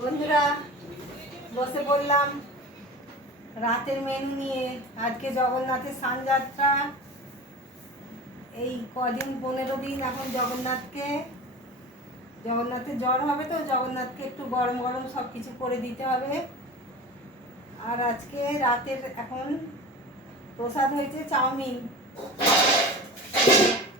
বন্ধুরা বসে পড়লাম রাতের মেনু নিয়ে। আজকে জগন্নাথের স্নানযাত্রা, এই কদিন 15 দিন এখন জগন্নাথের জ্বর হবে, তো জগন্নাথকে একটু গরম গরম সব কিছু করে দিতে হবে। আর আজকে রাতের এখন প্রসাদ হয়েছে চাউমিন।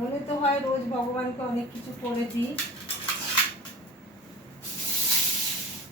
মনে তো হয় রোজ ভগবানকে অনেক কিছু করে দিই।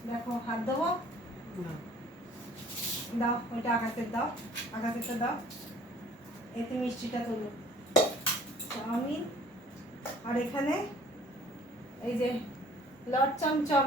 দেখো, হাত দেবো, দাও ওইটা আকাশের দাও, আকাশেরটা দাও, এতে মিষ্টিটা তোলো। চাউমিন আর এখানে এই যে লট চমচম,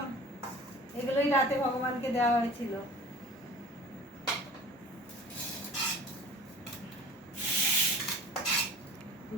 এগুলোই রাতে ভগবানকে দেওয়া হয়েছিল।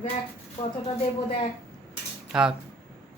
দেখ কতটা দেবো, দেখ। থাক,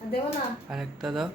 আর দেবো না, আরেকটা দাও।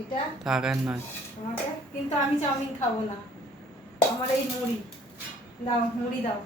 এটা থাক আর নয়। তোমাকে, কিন্তু আমি চাউমিন খাবো না, আমার এই মুড়ি দাও, মুড়ি দাও।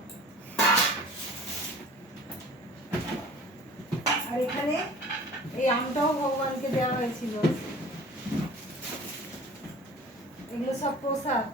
আর এখানে এই আমটাও ভগবানকে দেওয়া হয়েছিল। এগুলো সব প্রসাদ।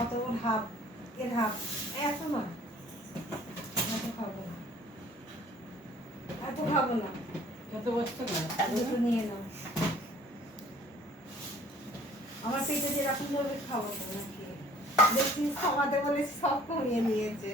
অত হাফ, এর হাফ, এত না, এত খাবো না, এত খাবো না, কত বস্তু না দুটো নিয়ে নাও। আমার পেটে যেরকম ভাবে খাবো না, খেয়ে দেখছি কমাতে বলে সব কমিয়ে নিয়েছে।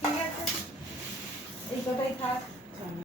ঠিক আছে, এই কথাই থাক।